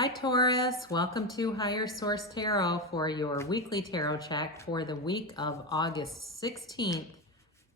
Hi Taurus, welcome to Higher Source Tarot for your weekly tarot check for the week of August 16th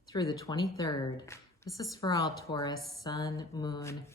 through the 23rd. This is for all Taurus, Sun, Moon,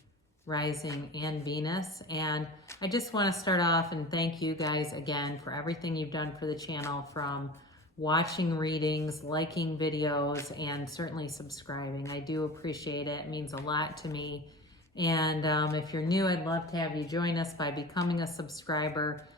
Rising, and Venus. And I just want to start off and thank you guys again for everything you've done for the channel, from watching readings, liking videos, and certainly subscribing. I do appreciate it. It means a lot to me. And if you're new, I'd love to have you join us by becoming a subscriber.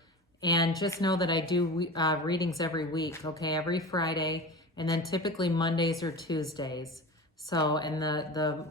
And just know that I do readings every week, okay? Every Friday, and then typically Mondays or Tuesdays. So, and the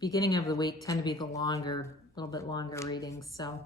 beginning of the week tend to be the longer, a little bit longer readings. So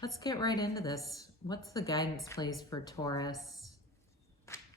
let's get right into this. What's the guidance, please, for Taurus?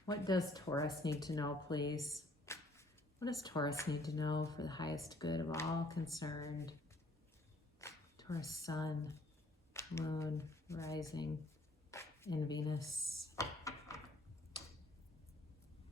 What does Taurus need to know, please? What does Taurus need to know for the highest good of all concerned? Taurus, Sun, Moon, Rising, and Venus.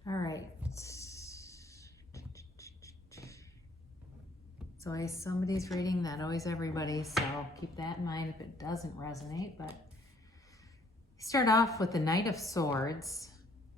All right. It's always somebody's reading, not always everybody, so keep that in mind if it doesn't resonate. But start off with the Knight of Swords,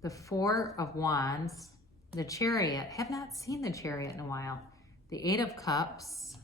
the Four of Wands, the Chariot. Have not seen the Chariot in a while. The Eight of Cups,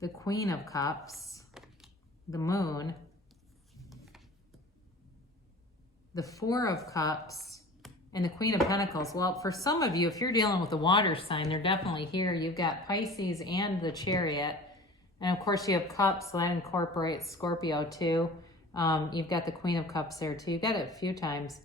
the Queen of Cups, the Moon, the Four of Cups, and the Queen of Pentacles. Well, for some of you, if you're dealing with the water sign, they're definitely here. You've got Pisces and the Chariot. And of course you have Cups, so that incorporates Scorpio too. You've got the Queen of Cups there too. You've got it a few times.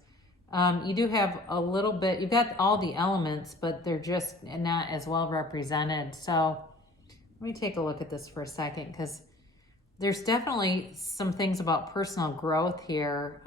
You do have a little bit, you've got all the elements, but they're just not as well represented. So let me take a look at this for a second, because there's definitely some things about personal growth here.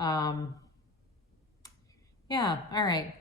Yeah, all right.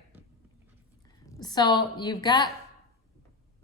So you've got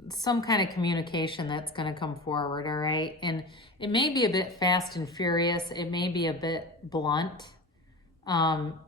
some kind of communication that's going to come forward, all right? And it may be a bit fast and furious. It may be a bit blunt.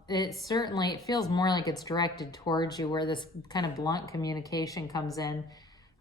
It feels more like it's directed towards you, where this kind of blunt communication comes in.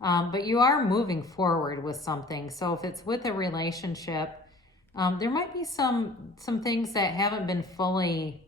But you are moving forward with something. So if it's with a relationship, there might be some things that haven't been fully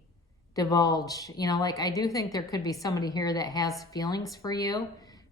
divulged. You know, like I do think there could be somebody here that has feelings for you,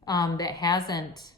that hasn't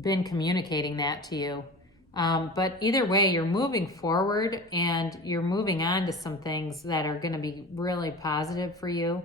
been communicating that to you. But either way, you're moving forward and you're moving on to some things that are going to be really positive for you.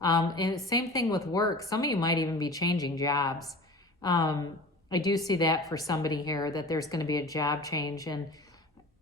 And the same thing with work. Some of you might even be changing jobs. I do see that for somebody here, that there's going to be a job change. And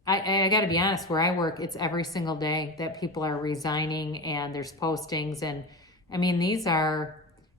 I got to be honest, where I work, it's every single day that people are resigning and there's postings. And I mean,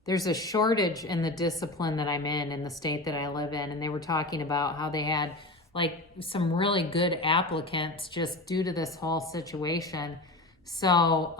there's a shortage in the discipline that I'm in the state that I live in. And they were talking about how they had like some really good applicants just due to this whole situation. So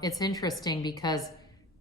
it's interesting, because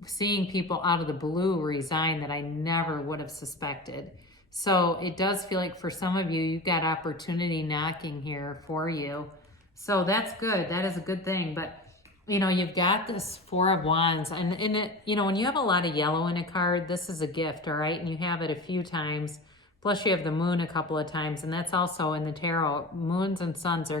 seeing people out of the blue resign that I never would have suspected. So it does feel like for some of you, you've got opportunity knocking here for you. So that's good. That is a good thing. But, you know, you've got this Four of Wands, and it, you know, when you have a lot of yellow in a card, this is a gift, all right? And you have it a few times. Plus you have the Moon a couple of times, and that's also in the tarot. Moons and suns are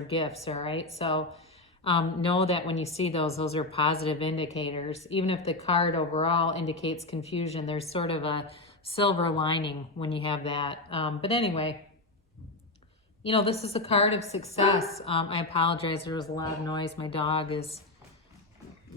gifts, all right? So know that when you see those are positive indicators. Even if the card overall indicates confusion, there's sort of a silver lining when you have that. But anyway, you know, this is a card of success. I apologize, there was a lot of noise. My dog is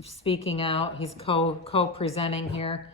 speaking out. He's co-presenting here.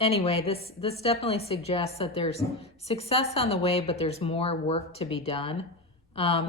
Anyway, this definitely suggests that there's success on the way, but there's more work to be done.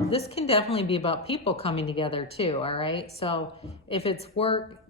This can definitely be about people coming together too, all right? So if it's work,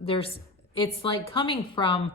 it's like coming from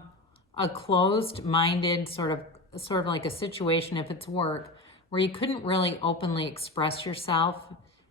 a closed-minded sort of like a situation, if it's work, where you couldn't really openly express yourself.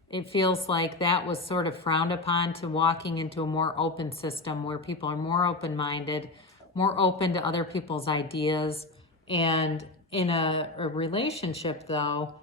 It feels like that was sort of frowned upon, to walking into a more open system where people are more open-minded, more open to other people's ideas. And in a relationship though,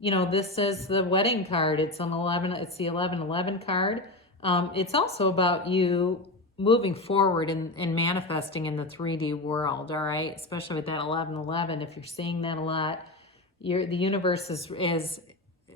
you know, this is the wedding card. It's an 11. It's the 1111 card. It's also about you moving forward and manifesting in the 3D world. All right, especially with that 1111. If you're seeing that a lot, the universe is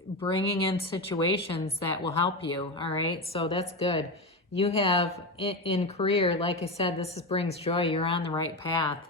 bringing in situations that will help you. All right, so that's good. You have in career, like I said, brings joy. You're on the right path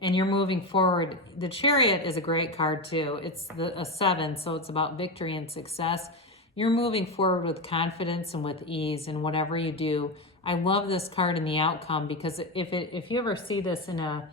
and you're moving forward. The Chariot is a great card too. It's a 7, so it's about victory and success. You're moving forward with confidence and with ease in whatever you do. I love this card in the outcome, because if you ever see this in a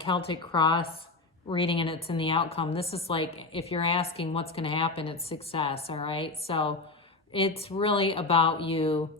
Celtic cross reading and it's in the outcome, this is like, if you're asking what's going to happen, it's success. All right, so it's really about you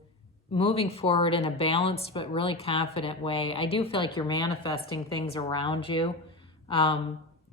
moving forward in a balanced but really confident way. I do feel like you're manifesting things around you,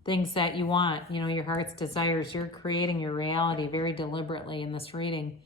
things that you want, your heart's desires. You're creating your reality very deliberately in this reading.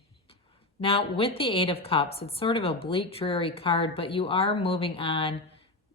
Now, with the 8 of Cups, it's sort of a bleak, dreary card, but you are moving on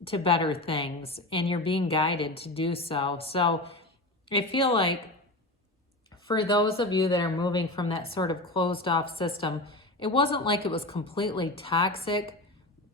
to better things and you're being guided to do so. So I feel like for those of you that are moving from that sort of closed off system, it wasn't like it was completely toxic.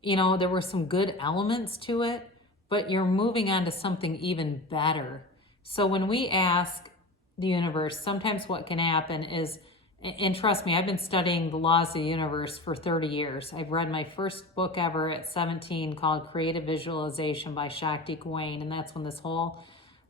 There were some good elements to it, but you're moving on to something even better. So when we ask the universe, sometimes what can happen is, and trust me, I've been studying the laws of the universe for 30 years. I've read my first book ever at 17 called Creative Visualization by Shakti Gawain, and that's when this whole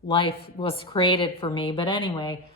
life was created for me. But anyway,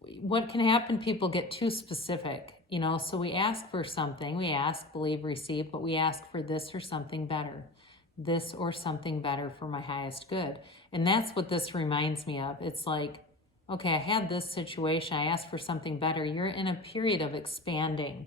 what can happen, people get too specific, so we ask for something, we ask, believe, receive, but we ask for this or something better, this or something better for my highest good. And that's what this reminds me of. It's like, okay, I had this situation, I asked for something better. You're in a period of expanding.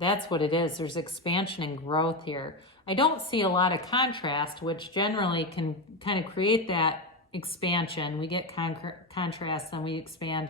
That's what it is. There's expansion and growth here. I don't see a lot of contrast, which generally can kind of create that expansion. We get contrast, then we expand.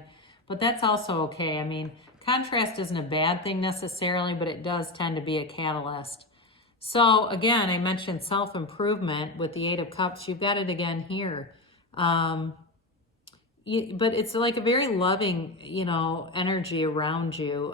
But that's also okay. I mean, contrast isn't a bad thing necessarily, but it does tend to be a catalyst. So again, I mentioned self-improvement with the 8 of Cups. You've got it again here. But it's like a very loving, energy around you.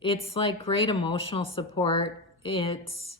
It's like great emotional support. It's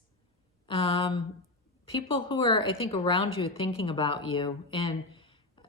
people who are, I think, around you thinking about you. And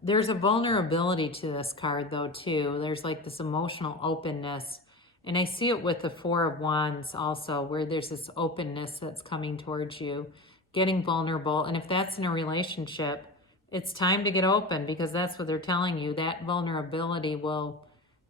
there's a vulnerability to this card, though, too. There's like this emotional openness. And I see it with the 4 of Wands also, where there's this openness that's coming towards you, getting vulnerable. And if that's in a relationship, it's time to get open, because that's what they're telling you. That vulnerability will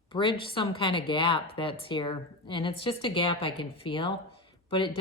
bridge some kind of gap that's here. And it's just a gap I can feel, but it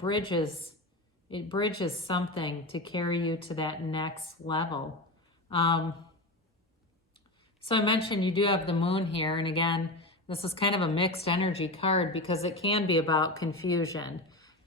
bridges something to carry you to that next level. So I mentioned you do have the moon here. And again, this is kind of a mixed energy card, because it can be about confusion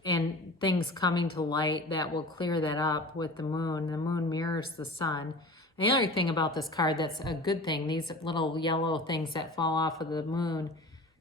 and things coming to light that will clear that up with the moon. The moon mirrors the sun. And the other thing about this card that's a good thing, these little yellow things that fall off of the moon,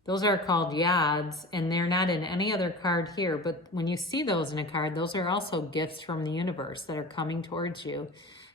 those are called yads, and they're not in any other card here. But when you see those in a card, those are also gifts from the universe that are coming towards you.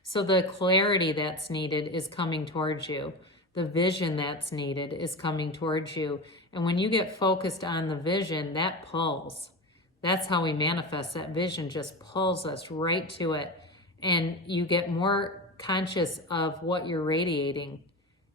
So the clarity that's needed is coming towards you. The vision that's needed is coming towards you. And when you get focused on the vision, that pulls. That's how we manifest. That vision just pulls us right to it. And you get more conscious of what you're radiating,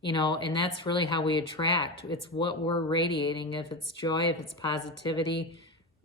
and that's really how we attract. It's what we're radiating. If it's joy, if it's positivity,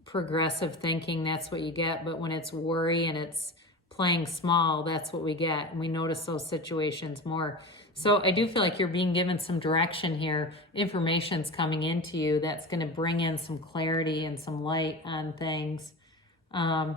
progressive thinking, that's what you get. But when it's worry and it's playing small, that's what we get. And we notice those situations more. So I do feel like you're being given some direction here. Information's coming into you that's going to bring in some clarity and some light on things. And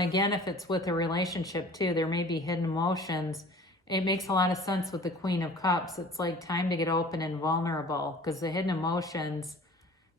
again, if it's with a relationship too, there may be hidden emotions. It makes a lot of sense with the Queen of Cups. It's like time to get open and vulnerable, because the hidden emotions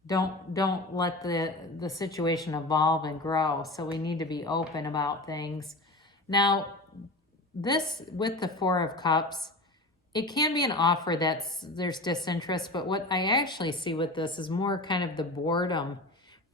don't let the situation evolve and grow. So we need to be open about things. Now, this with the 4 of Cups, it can be an offer there's disinterest, but what I actually see with this is more kind of the boredom.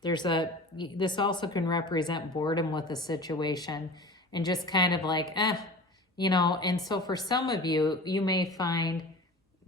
This also can represent boredom with a situation and just kind of like, and so for some of you, you may find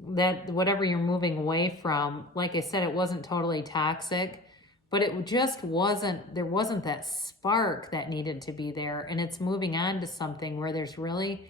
that whatever you're moving away from, like I said, it wasn't totally toxic, but it just there wasn't that spark that needed to be there. And it's moving on to something where there's really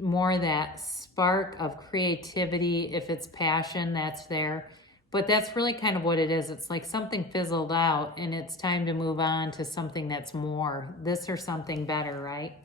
more that spark of creativity. If it's passion, that's there. But that's really kind of what it is. It's like something fizzled out and it's time to move on to something that's more, this or something better, right?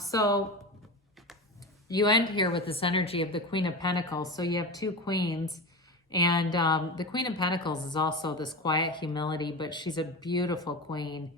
So you end here with this energy of the Queen of Pentacles. So you have two queens, and the Queen of Pentacles is also this quiet humility, but she's a beautiful queen,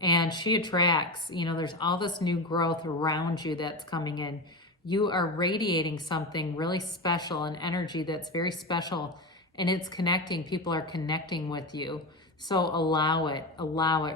and she attracts, you know, there's all this new growth around you that's coming in. You are radiating something really special, an energy that's very special, and it's connecting. People are connecting with you. So allow it,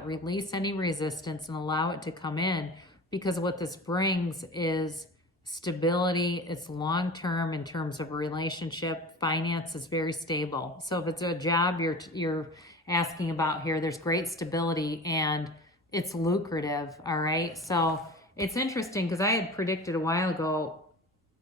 release any resistance and allow it to come in, because what this brings is stability. It's long-term in terms of a relationship. Finance is very stable. So if it's a job you're asking about here, there's great stability and it's lucrative. All right. So it's interesting because I had predicted a while ago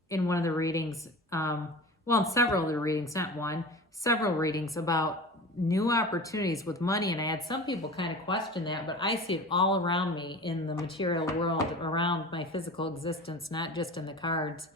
in one of the readings, well, in several of the readings, not one, several readings about new opportunities with money. And I had some people kind of question that, but I see it all around me in the material world, around my physical existence, not just in the cards.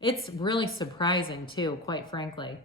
It's really surprising too, quite frankly.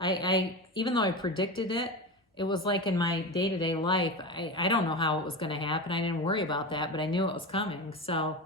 I even though I predicted it, it was like in my day-to-day life, I don't know how it was going to happen. I didn't worry about that, but I knew it was coming. So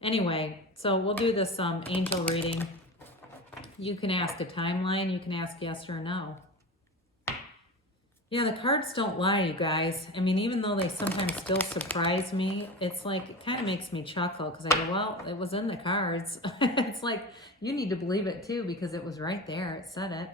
anyway, so we'll do this angel reading. You can ask a timeline. You can ask yes or no. Yeah, the cards don't lie, you guys. I mean, even though they sometimes still surprise me, it's like, it kind of makes me chuckle because I go, well, it was in the cards. It's like, you need to believe it too because it was right there. It said it.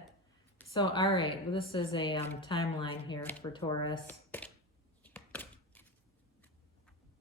So, all right, well, this is a timeline here for Taurus.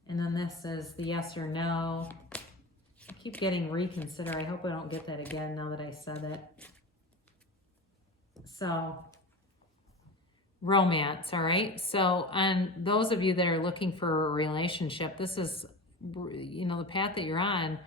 And then this is the yes or no. I keep getting reconsider. I hope I don't get that again now that I said it. So, romance, all right? So, on those of you that are looking for a relationship, this is, you know, the path that you're on,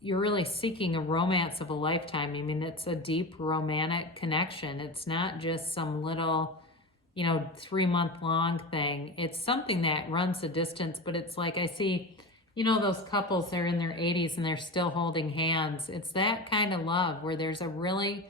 you're really seeking a romance of a lifetime. I mean, it's a deep romantic connection. It's not just some little, you know, 3-month long thing. It's something that runs a distance, but it's like I see, you know, those couples, they're in their 80s and they're still holding hands. It's that kind of love where there's a really,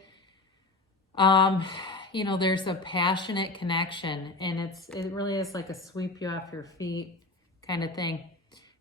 you know, there's a passionate connection, and it really is like a sweep you off your feet kind of thing.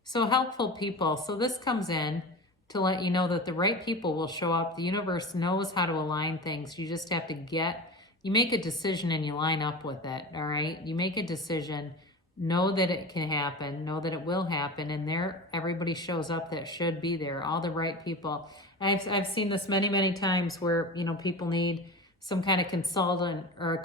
So helpful people. So this comes in to let you know that the right people will show up. The universe knows how to align things. You just have to you make a decision and you line up with it. All right. You make a decision, know that it can happen, know that it will happen. And there, everybody shows up that should be there. All the right people. I've seen this many, many times where, you know, people need some kind of consultant or a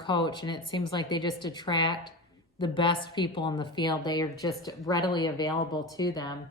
coach, and it seems like they just attract the best people in the field. They are just readily available to them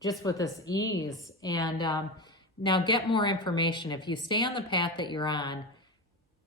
just with this ease. And now get more information. If you stay on the path that you're on,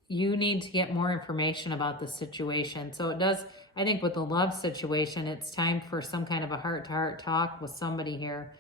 you need to get more information about the situation. So it does, I think with the love situation, it's time for some kind of a heart-to-heart talk with somebody here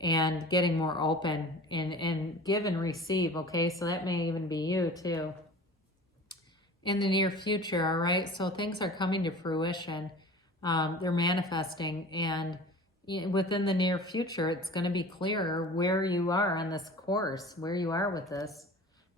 and getting more open and give and receive, okay? So that may even be you too. In the near future, all right? So things are coming to fruition. They're manifesting, and within the near future, it's going to be clearer where you are on this course, where you are with this.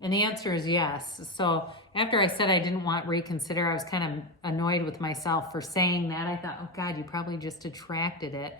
And the answer is yes. So after I said I didn't want reconsider, I was kind of annoyed with myself for saying that. I thought, oh God, you probably just attracted it.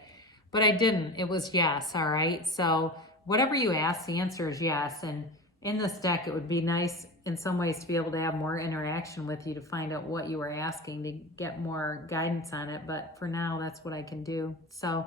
But I didn't. It was yes, all right? So whatever you ask, the answer is yes. And in this deck, it would be nice in some ways to be able to have more interaction with you to find out what you were asking, to get more guidance on it. But for now, that's what I can do. So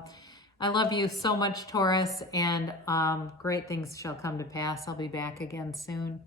I love you so much, Taurus, and great things shall come to pass. I'll be back again soon.